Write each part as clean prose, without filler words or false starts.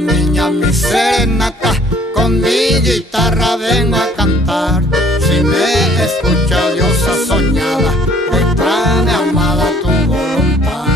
Niña, mi serenata, con mi guitarra vengo a cantar. Si me escucha diosa soñada, detrás de amada tu voluntad.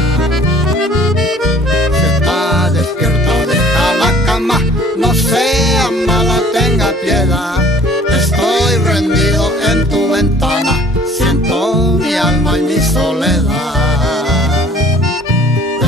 Si está despierta, deja la cama, no sea mala, tenga piedad. Estoy rendido en tu ventana, siento mi alma y mi soledad.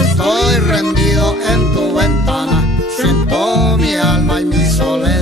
Estoy rendido en tu ventana, siento mi alma y mi soledad.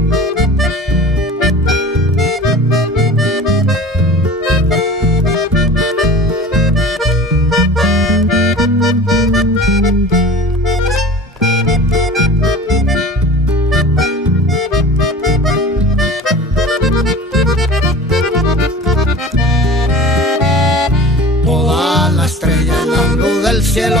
El cielo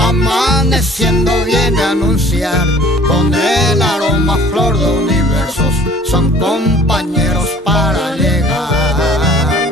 amaneciendo viene a anunciar, con el aroma flor de universos, son compañeros para llegar.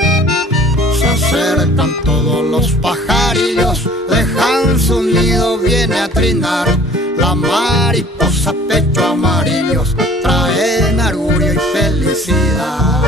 Se acercan todos los pajarillos, dejan su nido, viene a trinar. La mariposa pecho amarillos traen augurio y felicidad.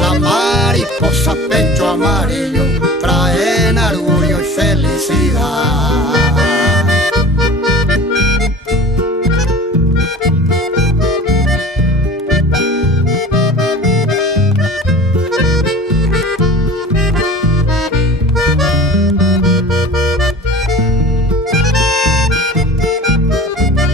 La mariposa pecho amarillo traen augurio y felicidad.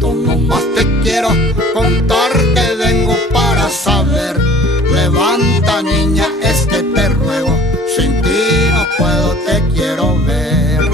Nomás te quiero contar que vengo para saber. Levanta, niña, es que te ruego, sin ti no puedo, te quiero ver.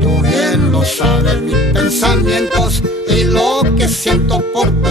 Tú bien lo sabes, mis pensamientos y lo que siento por tu